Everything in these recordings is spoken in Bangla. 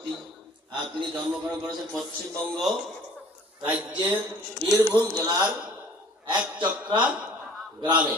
ব্যক্তি, আর তিনি জন্মগ্রহণ করেছেন পশ্চিমবঙ্গ রাজ্যের বীরভূম জেলার একচক্রা গ্রামে।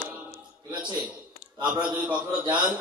ঠিক আছে, আপনারা যদি কখনো যান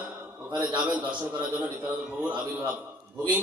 ওখানে যাবেন দর্শন করার জন্য নিত্যানন্দ প্রভুর আবির্ভাব ভূমি।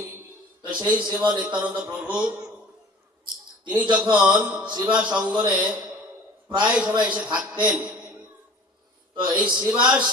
তো সেই শ্রীমৎ নিত্যানন্দ প্রভু তিনি যখন শ্রীবাস অঙ্গনে প্রায় সময় এসে থাকতেন, তো এই শ্রীবাস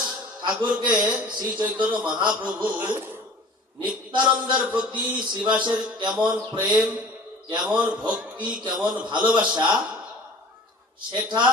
ঠাকুরকে শ্রী চৈতন্য মহাপ্রভু নিত্যানন্দের প্রতি শ্রীবাসের কেমন প্রেম, কেমন ভক্তি, কেমন ভালোবাসা, সেটা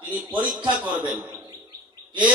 তিনি পরীক্ষা করবেন। কে?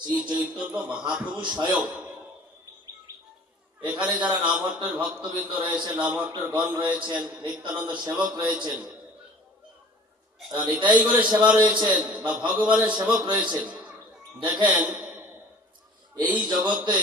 শ্রী চৈতন্য মহাপ্রভু স্বয়ং। এখানে যারা নামহট্টের ভক্তবৃন্দ রয়েছেন, নামহট্টের গণ রয়েছেন, নিত্যানন্দ সেবক রয়েছেন, নিতাই করে সেবা রয়েছেন বা ভগবানের সেবক রয়েছেন, দেখেন এই জগতে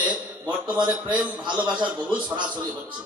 বর্তমানে প্রেম ভালোবাসার বহু ছড়াছড়ি হচ্ছে।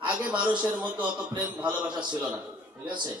আগে মানুষের মধ্যে অত প্রেম ভালোবাসা ছিল না, ঠিক আছে,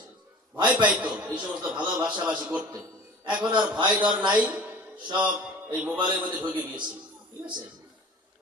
ভয় পাইতো এই সমস্ত ভালোবাসাবাসি করতে। এখন আর ভয় ডর নাই, সব এই মোবাইলের মধ্যে ঢুকে গিয়েছে। ঠিক আছে,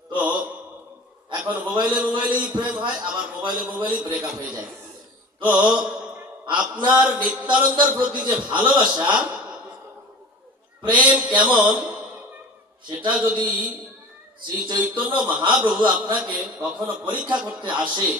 তো এখন মোবাইলেই প্রেম হয়, আবার মোবাইলেই ব্রেকআপ হয়ে যায়। তো আপনার নিত্যানন্দের প্রতি যে ভালোবাসা, প্রেম কেমন, সেটা যদি শ্রী চৈতন্য মহাপ্রভু আপনাকে কখনো পরীক্ষা করতে আসে,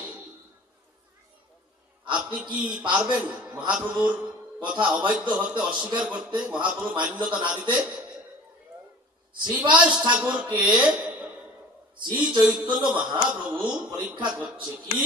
আপনি কি পারবেন মহাপ্রভুর কথা অবাধ্য হতে, অস্বীকার করতে, মহাপ্রভু মান্যতা না দিতে? শ্রীবাস ঠাকুরকে শ্রী চৈতন্য মহাপ্রভু পরীক্ষা করছে কি,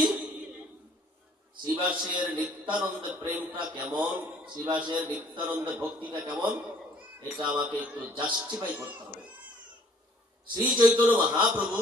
শ্রীবাসের নিত্যানন্দের প্রেমটা কেমন, শ্রীবাসের নিত্যানন্দের ভক্তিটা কেমন, এটা আমাকে একটু জাস্টিফাই করতে হবে। শ্রী চৈতন্য মহাপ্রভু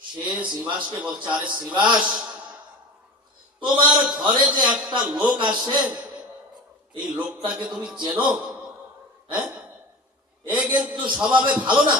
সে শ্রীবাসকে বলছে, আরে শ্রীবাস, তোমার ঘরে যে একটা লোক আসে, এই লোকটাকে তুমি চেনো? হ্যাঁ, এ কিন্তু স্বভাবে ভালো না,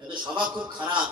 এদের স্বভাব খুব খারাপ।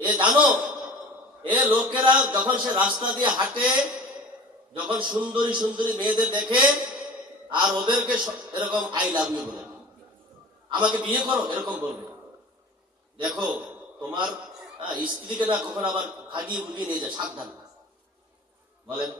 এ জানো, এ লোকেরা যখন সে রাস্তা দিয়ে হাঁটে, যখন সুন্দরী সুন্দরী মেয়েদের দেখে, আর ওদেরকে এরকম আই লাভ ইউ বলে, আমাকে বিয়ে করো এরকম বলবে। দেখো তোমার স্ত্রীকে না কখন আবার ভাগিয়ে ভুগিয়ে নিয়ে যায়, সাবধান। বলেন,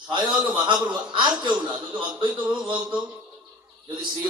স্বয়ং মহাপ্রভু, আর কেউ না, যদি অদ্বৈত প্রভু বলতো, যদি শ্রী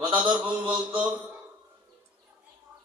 গদাধর প্রভু বলতো,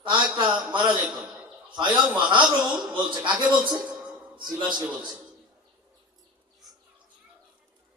তা একটা মারা যেত। স্বয়ং মহাপ্রভু বলছে, কাকে বলছে? শ্রীবাসকে বলছে।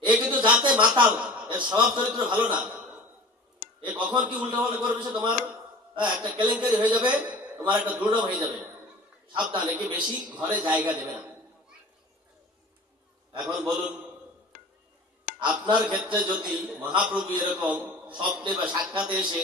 এ কিন্তু যাতে মাতাল, এর স্বভাব চরিত্র ভালো না, এ কখন কি উল্টাপাল্টা করবে, সে তোমার একটা কেলেঙ্কারি হয়ে যাবে, তোমার একটা দুর্নাম হয়ে যাবে, সাবধান, একে বেশি ঘরে জায়গা দেবে না। এখন বলুন, আপনার ক্ষেত্রে যদি মহাপ্রভু এরকম স্বপ্নে বা সাক্ষাতে এসে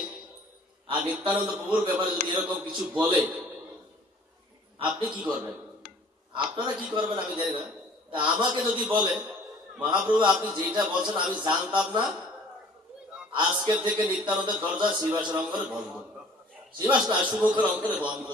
আর নিত্যানন্দ প্রভুর ব্যাপারে যদি এরকম কিছু বলে, আপনি কি করবেন? আপনারা কি করবেন আমি জানি না। আমাকে যদি বলে, মহাপ্রভু আপনি যেটা বলছেন আমি জানতাম না, আজকের থেকে নিত্যানন্দের দরজা শ্রীবাসের অঙ্গনে বন্ধ, শ্রীবাস না শুভকের অঙ্গনে বন্ধ,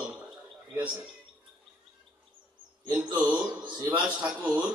ঠিক আছে। কিন্তু শ্রীবাস ঠাকুর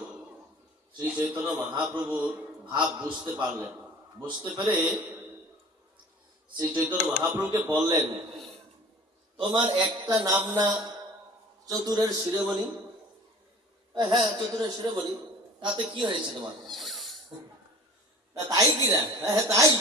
শ্রী চৈতন্য মহাপ্রভুর ভাব বুঝতে পারলেন। বুঝতে পেরে শ্রী চৈতন্য মহাপ্রভুকে বললেন, তোমার একটা নাম না চতুরের শিরোমণি? হ্যাঁ, চতুরের শিরোমণি, তাতে কি হয়েছে তোমার? তাই কিনা? হ্যাঁ তাই,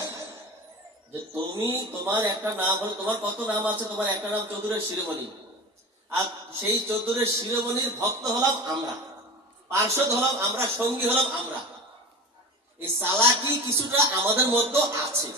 যে তুমি, তোমার একটা নাম হলো, তোমার কত নাম আছে, তোমার একটা নাম চতুরের শিরোমণি, আর সেই চতুরের শিরোমণির ভক্ত হলাম আমরা, পার্শ্বদ হলাম আমরা, সঙ্গী হলাম আমরা। এই চালাকি কিছুটা আমাদের মধ্যে আছে।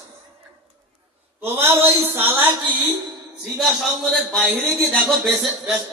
তোমার ওই চালাকি শ্রীবাস অঙ্গনের বাইরে গিয়ে দেখো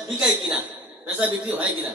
বিকায় কিনা, বেচা বিক্রি হয় কিনা।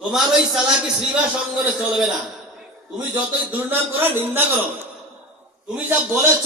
তোমার ওই চালাকি শ্রীবাস অঙ্গনে চলবে না। তুমি যতই দুর্নাম করো, নিন্দা করো, তুমি যা বলেছ,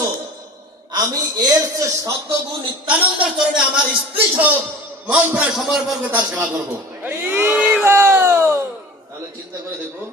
আমি এর চেয়ে শতগুণ নিত্যানন্দের চরণে আমার স্ত্রী সহ মন প্রাণ সমর্পণ করে তার সেবা করবো। তাহলে চিন্তা করে দেখো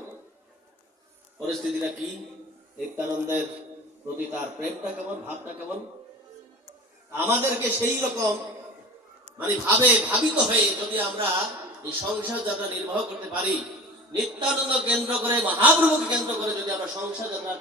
পরিস্থিতিটা কি, নিত্যানন্দের প্রতি তার প্রেমটা কেমন, ভাবটা কেমন। আমাদেরকে সেই রকম মানে ভাবিত হয়ে যদি আমরা এই সংসার যাত্রা নির্বাহ করতে পারি, নিত্যানন্দ কেন্দ্র করে, মহাপ্রভুকে কেন্দ্র করে যদি আমরা সংসার যাত্রা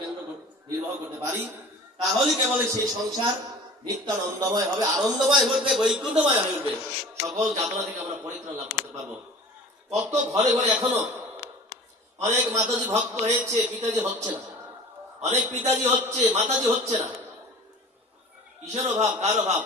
নির্বাহ করতে পারি, তাহলে কেবল সেই সংসার নিত্যানন্দময় হবে, আনন্দময় হবে, বৈকুণ্ঠময় হয়ে উঠবে। সকল যাতনা থেকে আমরা পরিত্রাণ লাভ করতে পারবো। কত ঘরে ঘরে এখনো অনেক মাতাজি ভক্ত হয়েছে, পিতাজি হচ্ছে না। অনেক পিতাজি হচ্ছে, মাতাজি হচ্ছে না। কিসের অভাব? কার অভাব?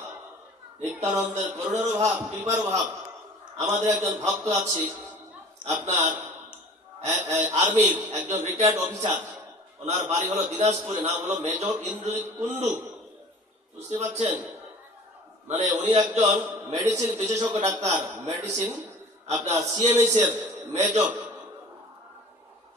নিত্যানন্দের করুণার অভাব, কৃপার অভাব। আমাদের একজন ভক্ত আছে, আপনার আর্মির একজন রিটায়ার্ড অফিসার, ওনার বাড়ি হলো দিনাজপুরে, নাম হলো মেজর ইন্দ্রজিৎ কুন্ডু। বুঝতে পারছেন? মানে উনি একজন মেডিসিন বিশেষজ্ঞ ডাক্তার, মেডিসিন আপনার সিএমএস এর মেজর।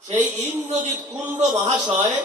সেই ইন্দ্রজিৎ কুন্ড মহাশয়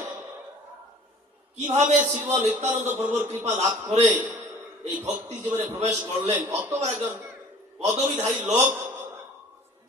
কিভাবে শ্রীম নিত্যানন্দ প্রভুর কৃপা লাভ করে এই ভক্তি জীবনে প্রবেশ করলেন। অতবার একজন পদবীধারী লোক,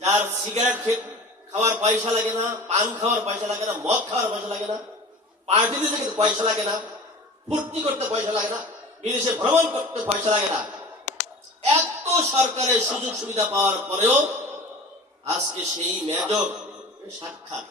যার সিগারেট খাওয়ার পয়সা লাগে না, পান খাওয়ার পয়সা লাগে না, মদ খাওয়ার পয়সা লাগে না, পার্টিতে থেকে পয়সা লাগে না, ফুর্তি করতে পয়সা লাগে না, বিদেশে ভ্রমণ করতে পয়সা লাগে না। এত সরকারের সুযোগ সুবিধা পাওয়ার পরেও আজকে সেই মেজর সাক্ষাৎ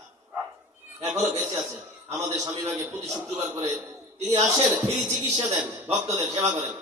এখনো বেঁচে আছে। আমাদের স্বামীবাগে প্রতি শুক্রবার করে তিনি আসেন, ফ্রি চিকিৎসা দেন, ভক্তদের সেবা করেন।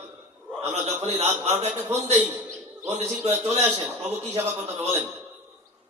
আমরা যখনই রাত 12টা একটা ফোন দেই, ফোন রিসিভ করে চলে আসেন, প্রভু কি সেবা করতে হবে বলেন।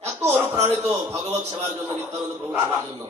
এত অনুপ্রাণিত ভগবত সেবার জন্য, নিত্যানন্দ প্রভু সেবার জন্য।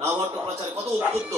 নামহট্ট প্রচারে কত উদ্বুদ্ধ,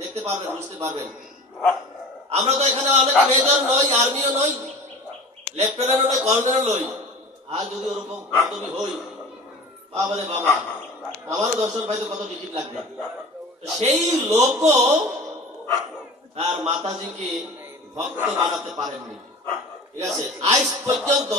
দেখতে পারবেন, বুঝতে পারবেন। আমরা তো এখানে অনেক মেজর নই, আর্মিও নই, লেফটেন্যান্টও নই, কর্নেলও নই। আর যদি ওরকম পদবী হই, বাবা রে বাবা, আমারও দর্শন পাইতে কত টিকিট লাগবে। সেই লোকও তার মাতাজিকে ভক্ত বানাতে পারেননি। ঠিক আছে, আজ পর্যন্ত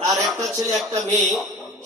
তার একটা ছেলে একটা মেয়ে,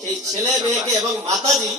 সেই ছেলে মেয়েকে এবং মাতাজি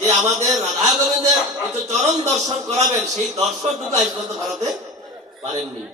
যে আমাদের রাধা গোবিন্দের একটু চরণ দর্শন করাবেন, সেই দর্শনটুকু আজ পর্যন্ত করাতে পারেননি।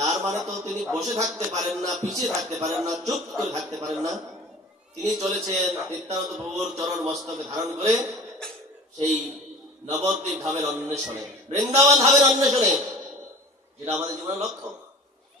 তার মানে তো তিনি বসে থাকতে পারেন না, পিছিয়ে থাকতে পারেন না, চুপ করে থাকতে পারেন না। তিনি চলেছেন নিত্যানন্দ প্রভুর চরণ মস্তকে ধারণ করে সেই নবদ্বীপ ধামের অন্বেষণে, বৃন্দাবন ধামের অন্বেষণে, যেটা আমাদের জীবনের লক্ষ্য,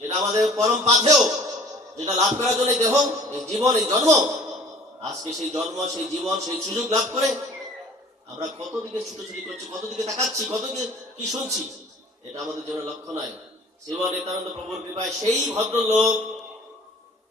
যেটা আমাদের পরম পাথেয়, যেটা লাভ করার জন্য দেহ, এই জীবন, এই জন্ম। আজকে সেই জন্ম, সেই জীবন, সেই সুযোগ লাভ করে আমরা কত দিকে ছুটোছুটি করছি, কত দিকে তাকাচ্ছি, কত দিকে কি শুনছি, এটা আমাদের জীবনের লক্ষ্য নয়। শ্রীমৎ নিত্যানন্দ প্রভুর কৃপায় সেই ভদ্রলোক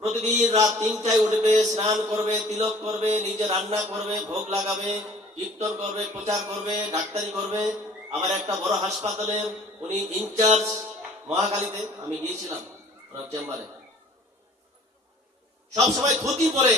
প্রতিদিন রাত 3টায় উঠবে, স্নান করবে, তিলক করবে, নিজে রান্না করবে, ভোগ লাগাবে, কীর্তন করবে, প্রচার করবে, ডাক্তারি করবে। আমার একটা বড় হাসপাতালের উনি ইনচার্জ, মহাকালীতে আমি গিয়েছিলাম ওনার চেম্বারে। সবসময় ধুতি পরে,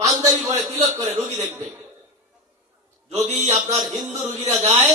পাঞ্জাবি পরে, তিলক করে রুগী দেখবে। যদি আপনার হিন্দু রুগীরা যায়,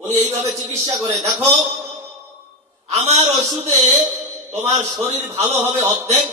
উনি এইভাবে চিকিৎসা করে, দেখো আমার ওষুধে তোমার শরীর ভালো হবে অর্ধেক,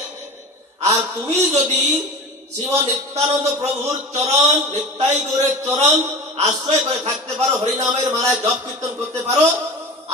আর তুমি যদি শ্রীম নিত্যানন্দ প্রভুর চরণ, নিত্যাই গৌরের চরণ আশ্রয় করে থাকতে পারো, হরিনামের মালায় জপ কীর্তন করতে পারো,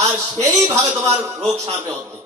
আর সেইভাবে তোমার রোগ সারবে অর্ধেক।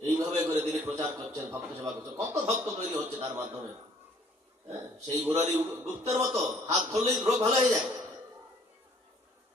এইভাবে করে তিনি প্রচার করছেন, ভক্ত সেবা করছেন। কত ভক্ত তৈরি হচ্ছে তার মাধ্যমে। সেই মুরারি গুপ্তের মতো হাত ধরলেই রোগ ভালো হয়ে যায়,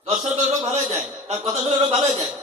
দর্শন করে রোগ ভালো হয়ে যায়, তার কথা শুনে রোগ ভালো হয়ে যায়।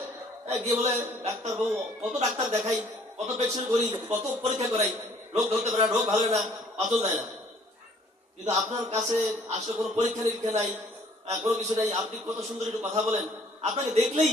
গিয়ে বলে ডাক্তার বাবু, কত ডাক্তার দেখাই, কত পেশেন্ট করি, কত পরীক্ষা করাই, রোগ ধরতে পারে না, রোগ ভালো হয় না, অচল দেয় না। কিন্তু আপনার কাছে আসলে কোনো পরীক্ষা নিরীক্ষা নাই, কোনো কিছু নাই, আপনি কত সুন্দর একটু কথা বলেন, আপনাকে দেখলেই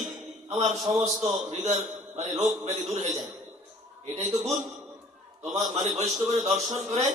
আমার সমস্ত হৃদয়ের মানে রোগ ব্যাধি দূর হয়ে যায়। এটাই তো গুণ। তোমার মানে বৈষ্ণবের দর্শন করে,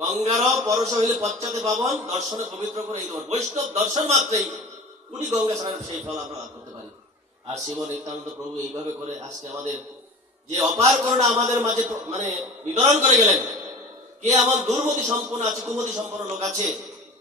গঙ্গার পরশ হইলে পশ্চাতে পাবন, দর্শনে পবিত্র করে এই তোমার বৈষ্ণব দর্শন মাত্রেই কোটি গঙ্গা স্নানের সেই ফল আমরা লাভ করতে পারি। আর শ্রীম নিত্যানন্দ প্রভু এইভাবে করে আজকে আমাদের যে অপার করুণা আমাদের মাঝে মানে বিতরণ করে গেলেন। কে এমন দুর্গতি সম্পন্ন আছে, কুমতি সম্পন্ন লোক আছে,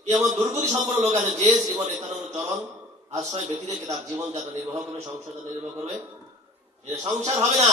কে এমন দুর্গতি সম্পন্ন লোক আছে যে শ্রীম নিত্যানন্দ চরণ আশ্রয় ব্যক্তি রেখে তার জীবন যাত্রা নির্বাহ করবে, সংসার যাত্রা নির্বাহ করবে। এটা সংসার হবে না,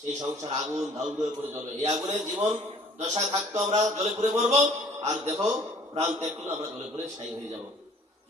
সেই সংসার আগুন ধাউল করে জ্বলবে। এই আগুনের জীবন দশায় থাকতো আমরা জলে পুড়ে মরবো, আর দেখো প্রাণ ত্যাগ করলে আমরা জলে পুড়ে ছাই হয়ে যাব।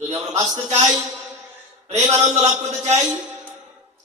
যদি আমরা বাঁচতে চাই, প্রেম আনন্দ লাভ করতে চাই,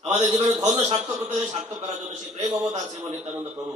আমাদের জীবনে ধন্য সার্থক করতে চাই, সার্থক করার জন্য সেই প্রেম অবতার শ্রীম নিত্যানন্দ প্রভু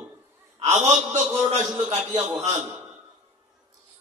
আবদ্ধ করুণা শুধু কাটিয়া মহান।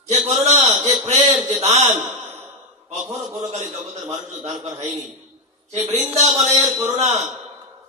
যে করুণা, যে প্রেম, যে দান কখনো কোনো কালে জগতের মানুষের দান করা হয়নি। সেই বৃন্দাবনের করুণা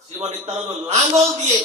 শ্রীম নিত্যানন্দ লাঙ্গল দিয়ে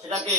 সেটাকে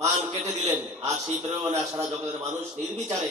বান কেটে দিলেন। আর সেই প্রেরণা সারা জগতের মানুষ নির্বিচারে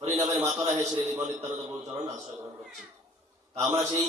হরিনামের মাতরা হেসে শ্রীম নিত্যানন্দ প্রভুর চরণ আশ্রয় গ্রহণ করছে। আমরা সেই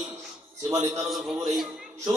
শ্রীমান নিত্যানন্দ প্রভুর এই শুভ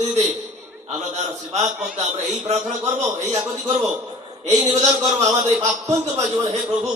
দিনে আমরা তার শ্রীপাদ পদ্মে আমরা এই প্রার্থনা করব, এই আকুতি করব, এই নিবেদন করব আমাদের এই পাপন্তময় জীবনে। হে প্রভু,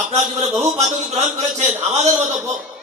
আপনার জীবনে বহু পাতকী গ্রহণ করেছেন, আমাদের মতো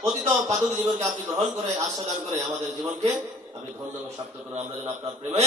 পতিত পাতকী জীবনকে আপনি গ্রহণ করে আস্বাদন করে আমাদের জীবনকে আপনি ধন্য ও সার্থক করেন। আমরা যেন আপনার প্রেমে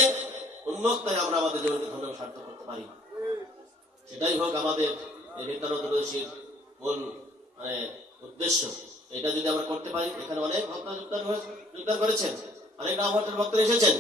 উন্মুক্ত হয়ে আমরা আমাদের জীবনকে ধন্য ও সার্থক করতে পারি। সেটাই হোক আমাদের এই নিত্যানন্দ ত্রয়োদশীর মূল উদ্দেশ্য। এটা যদি আমরা করতে পারি, এখানে অনেক ভক্ত যোগদান করেছেন, অনেক নামভক্তের ভক্তরা এসেছেন।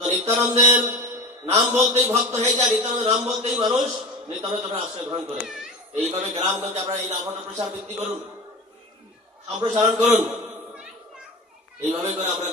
তো নিত্যানন্দের নাম বলতেই ভক্ত হয়ে যায়, নিত্যানন্দের নাম বলতেই মানুষ নিত্যানন্দের আশ্রয় গ্রহণ করে। এইভাবে গ্রামগঞ্জে আপনারা এই নামভক্ত প্রচার বৃদ্ধি করুন, সম্প্রসারণ করুন। এইভাবে করে আমরা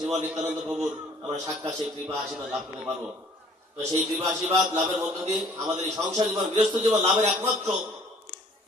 জীবন নিত্যানন্দ প্রভুর আমরা সাক্ষাৎ সেই কৃপা আশীর্বাদ লাভ করতে পারবো। তো সেই কৃপা আশীর্বাদ লাভের মধ্য দিয়ে আমাদের এই সংসার জীবন, গৃহস্থ জীবন লাভের একমাত্র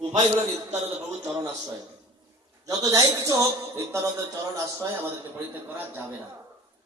উপায় হলো নিত্যানন্দ প্রভুর চরণ আশ্রয়। যত যাই কিছু হোক, নিত্যানন্দের চরণ আশ্রয় আমাদেরকে পরিত্যাগ করা যাবে না,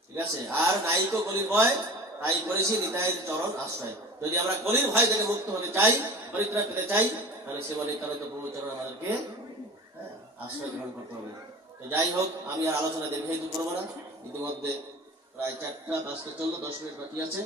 ঠিক আছে? আর নাইকো গলির ভয়, তাই করেছি নিতাইয়ের চরণ আশ্রয়। যদি আমরা গলির ভয় থেকে মুক্ত হতে চাই, পরিত্রাণ পেতে চাই, তাহলে শ্রীমান নিত্যানন্দ প্রভুর চরণ আমাদেরকে আশ্রয় গ্রহণ করতে হবে। তো যাই হোক, আমি আর আলোচনা দীর্ঘায়িত করবো না। ইতিমধ্যে প্রায় 4টা বাজতে চললো, 10 মিনিট বাকি আছে।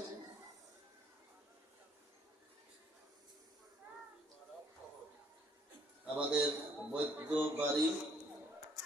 আমাদের বৈদ্য বাড়ি